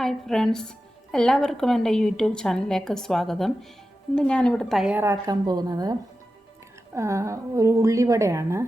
Hi friends, എല്ലാവർക്കും എൻ്റെ YouTube ചാനലിലേക്ക് സ്വാഗതം. ഇന്ന് ഞാനിവിടെ തയ്യാറാക്കാൻ പോകുന്നത് ഒരു ഉള്ളിവടയാണ്.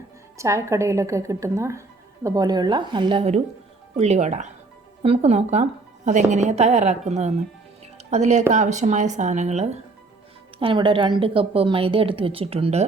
ചായക്കടയിലൊക്കെ കിട്ടുന്ന അതുപോലെയുള്ള നല്ല ഒരു ഉള്ളിവട. നമുക്ക് നോക്കാം അതെങ്ങനെയാണ് തയ്യാറാക്കുന്നതെന്ന്. അതിലേക്ക് ആവശ്യമായ സാധനങ്ങൾ ഞാനിവിടെ 2 കപ്പ് മൈദ എടുത്ത് വെച്ചിട്ടുണ്ട്.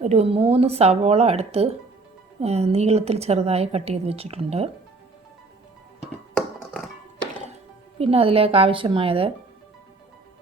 ഒരു 3 സവോള എടുത്ത് നീളത്തിൽ ചെറുതായി കട്ട് ചെയ്ത് വെച്ചിട്ടുണ്ട്. പിന്നെ അതിലേക്ക് ആവശ്യമായത്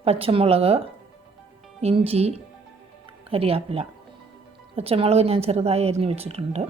പച്ചമുളക്, ഇഞ്ചി, കരിയാപ്പില. പച്ചമുളക് ഞാൻ ചെറുതായി അരിഞ്ഞ് വെച്ചിട്ടുണ്ട്,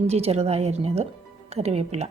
ഇഞ്ചി ചെറുതായി അരിഞ്ഞത്, കറിവേപ്പില.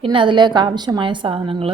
പിന്നെ അതിലേക്ക് ആവശ്യമായ സാധനങ്ങൾ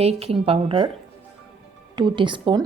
ബേക്കിംഗ് പൗഡർ 2 ടീസ്പൂൺ,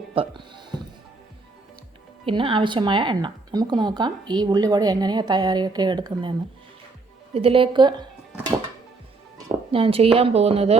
ഉപ്പ്, പിന്നെ ആവശ്യമായ എണ്ണ. നമുക്ക് നോക്കാം ഈ ഉള്ളിവട എങ്ങനെയാണ് തയ്യാറാക്കി എടുക്കുന്നതെന്ന്. ഇതിലേക്ക് ഞാൻ ചെയ്യാൻ പോകുന്നത്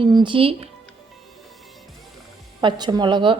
ഇഞ്ചി, പച്ചമുളക്,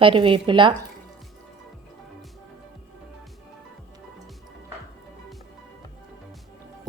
കറിവേപ്പില,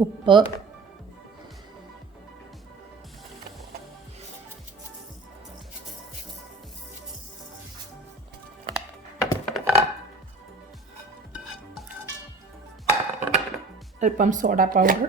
ഉപ്പ്, അല്പം സോഡ പൗഡർ.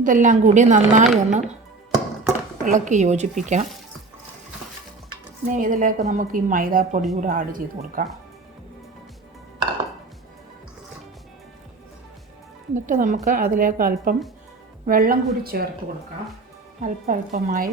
ഇതെല്ലാം കൂടി നന്നായി ഒന്ന് ഇളക്കി യോജിപ്പിക്കാം. ഇനി ഇതിലേക്ക് നമുക്ക് ഈ മൈദാപ്പൊടി കൂടെ ആഡ് ചെയ്ത് കൊടുക്കാം. എന്നിട്ട് നമുക്ക് അതിലേക്ക് അല്പം വെള്ളം കൂടി ചേർത്ത് കൊടുക്കാം. അല്പമായി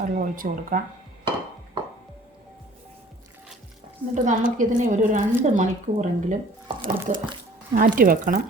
വെള്ളം ഒഴിച്ച് കൊടുക്കാം. എന്നിട്ട് നമുക്കിതിനെ ഒരു 2 മണിക്കൂറെങ്കിലും എടുത്ത് മാറ്റി വെക്കണം.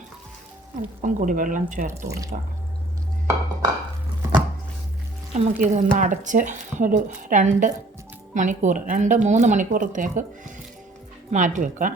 അല്പം കൂടി വെള്ളം ചേർത്ത് കൊടുക്കാം. നമുക്കിതൊന്ന് അടച്ച് ഒരു 2-3 മണിക്കൂറത്തേക്ക് മാറ്റി വെക്കാം.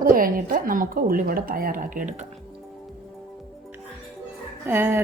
അത് കഴിഞ്ഞിട്ട് നമുക്ക് ഉള്ളിവട തയ്യാറാക്കി എടുക്കാം.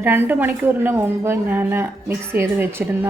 2 മണിക്കൂറിന് മുമ്പ് ഞാൻ മിക്സ് ചെയ്ത് വെച്ചിരുന്ന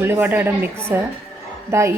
ഉള്ളിവടയുടെ മിക്സ്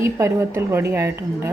ഈ പരുവത്തിൽ റെഡിയായിട്ടുണ്ട്.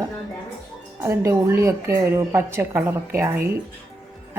അതിൻ്റെ ഉള്ളിയൊക്കെ ഒരു പച്ച കളറൊക്കെ ആയി,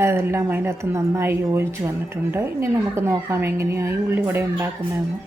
അതെല്ലാം അതിൻ്റെ അകത്ത് നന്നായി യോജിച്ച് വന്നിട്ടുണ്ട്. ഇനി നമുക്ക് നോക്കാം എങ്ങനെയാണ് ഈ ഉള്ളിവട ഉണ്ടാക്കുന്നതെന്ന്.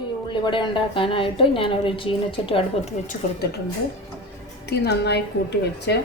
ഈ ഉള്ളിവട ഉണ്ടാക്കാനായിട്ട് ഞാനൊരു ചീനച്ചട്ടി അടുപ്പത്ത് വെച്ച് കൊടുത്തിട്ടുണ്ട്. തീ നന്നായി കൂട്ടി വെച്ച്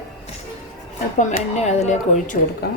അല്പം എണ്ണ അതിലേക്ക് ഒഴിച്ചു കൊടുക്കാം.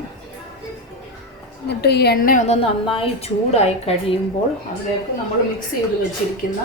എന്നിട്ട് ഈ എണ്ണ ഒന്ന് നന്നായി ചൂടായി കഴിയുമ്പോൾ അതിലേക്ക് നമ്മൾ മിക്സ് ചെയ്ത് വെച്ചിരിക്കുന്ന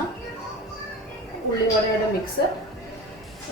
ഉള്ളിവടയുടെ മിക്സ്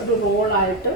ഒരു റോളായിട്ട്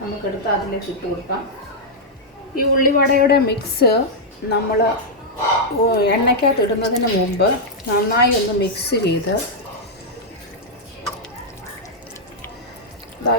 നമുക്കെടുത്ത് അതിലേക്ക് ഇട്ട് കൊടുക്കാം. ഈ ഉള്ളിവടയുടെ മിക്സ് നമ്മൾ എണ്ണയ്ക്കകത്ത് ഇടുന്നതിന് മുമ്പ് നന്നായി ഒന്ന് മിക്സ് ചെയ്ത്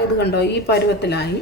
ഇത് കണ്ടോ, ഈ പരുവത്തിലായി.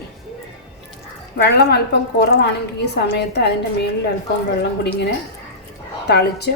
വെള്ളം അല്പം കുറവാണെങ്കിൽ ഈ സമയത്ത് അതിൻ്റെ മേലിൽ അല്പം വെള്ളം കൂടി ഇങ്ങനെ തളിച്ച്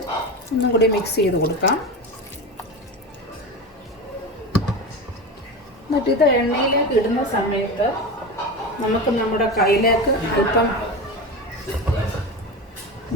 ഒന്നും കൂടി മിക്സ് ചെയ്ത് കൊടുക്കാം. എന്നിട്ട് ഇത് എണ്ണയിലേക്ക് ഇടുന്ന സമയത്ത് നമുക്ക് നമ്മുടെ കയ്യിലേക്ക് അല്പം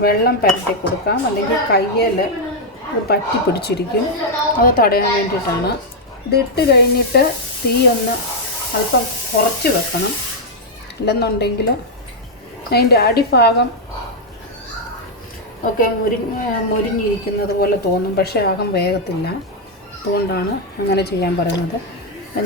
വെള്ളം പരട്ടി കൊടുക്കാം, അല്ലെങ്കിൽ കയ്യിൽ പറ്റി പിടിച്ചിരിക്കും. അത് തടയാൻ വേണ്ടിയിട്ടാണ്. ഇതിട്ട് കഴിഞ്ഞിട്ട് തീ ഒന്ന് അല്പം കുറച്ച് വെക്കണം. അല്ലെന്നുണ്ടെങ്കിൽ അതിൻ്റെ അടിഭാഗം ഒക്കെ മുരിഞ്ഞിരിക്കുന്നത് പോലെ തോന്നും, പക്ഷേ ആകം വേഗത്തില്ല. അതുകൊണ്ടാണ് അങ്ങനെ ചെയ്യാൻ പറയുന്നത്.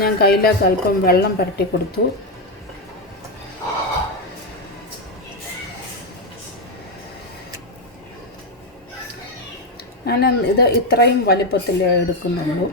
ഞാൻ കയ്യിലേക്ക് അല്പം വെള്ളം പരട്ടി കൊടുത്തു. ഞാൻ ഇത് ഇത്രയും വലിപ്പത്തിൽ എടുക്കുന്നുള്ളൂ.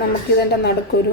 നമുക്കിതിൻ്റെ നടുക്കൊരു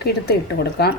കിഴുത്ത് ഇട്ട് കൊടുക്കാം.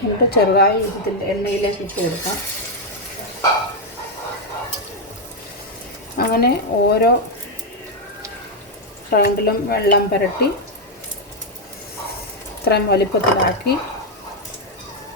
എന്നിട്ട് ചെറുതായി ഇതിൽ എണ്ണയിലേക്ക് ഇട്ട് കൊടുക്കാം. അങ്ങനെ ഓരോ സൈഡിലും വെള്ളം പുരട്ടി ഇത്രയും വലിപ്പത്തിലാക്കി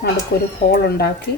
നടുക്കൊരു ഹോളുണ്ടാക്കി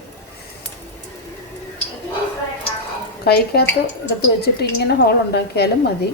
കൈക്കകത്ത് എടുത്ത് വെച്ചിട്ട് ഇങ്ങനെ ഹോളുണ്ടാക്കിയാലും മതി.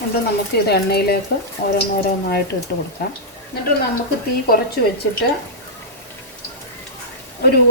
എന്നിട്ട് നമുക്ക് ഇത് എണ്ണയിലേക്ക് ഓരോന്നോരോന്നായിട്ട് ഇട്ട് കൊടുക്കാം. എന്നിട്ട് നമുക്ക് തീ കുറച്ച് വെച്ചിട്ട്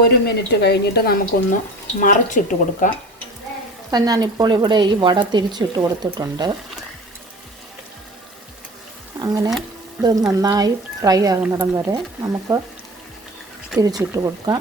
ഒരു മിനിറ്റ് കഴിഞ്ഞിട്ട് നമുക്കൊന്ന് മറിച്ചിട്ട് കൊടുക്കാം. അപ്പം ഞാനിപ്പോൾ ഇവിടെ ഈ വട തിരിച്ചിട്ട് കൊടുത്തിട്ടുണ്ട്. അങ്ങനെ ഇത് നന്നായി ഫ്രൈ ആകുന്നിടം വരെ നമുക്ക് തിരിച്ചിട്ട് കൊടുക്കാം.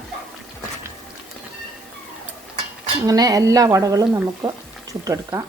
അങ്ങനെ എല്ലാ വടകളും നമുക്ക് ചുട്ടെടുക്കാം.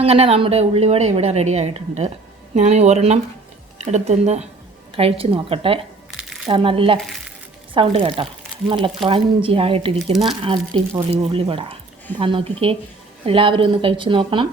അങ്ങനെ നമ്മുടെ ഉള്ളിവട ഇവിടെ റെഡി ആയിട്ടുണ്ട്. ഞാൻ ഒരെണ്ണം എടുത്തുനിന്ന് കഴിച്ച് നോക്കട്ടെ. നല്ല സൗണ്ട് കേട്ടോ, നല്ല ക്രഞ്ചി ആയിട്ടിരിക്കുന്ന അടിപൊളി ഉള്ളിവട. ഞാൻ നോക്കിക്കേ, എല്ലാവരും ഒന്ന് കഴിച്ച് നോക്കണം,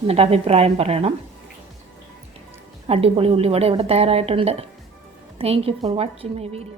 എന്നിട്ട് അഭിപ്രായം പറയണം. അടിപൊളി ഉള്ളിവട ഇവിടെ തയ്യാറായിട്ടുണ്ട്. Thank you for watching my video.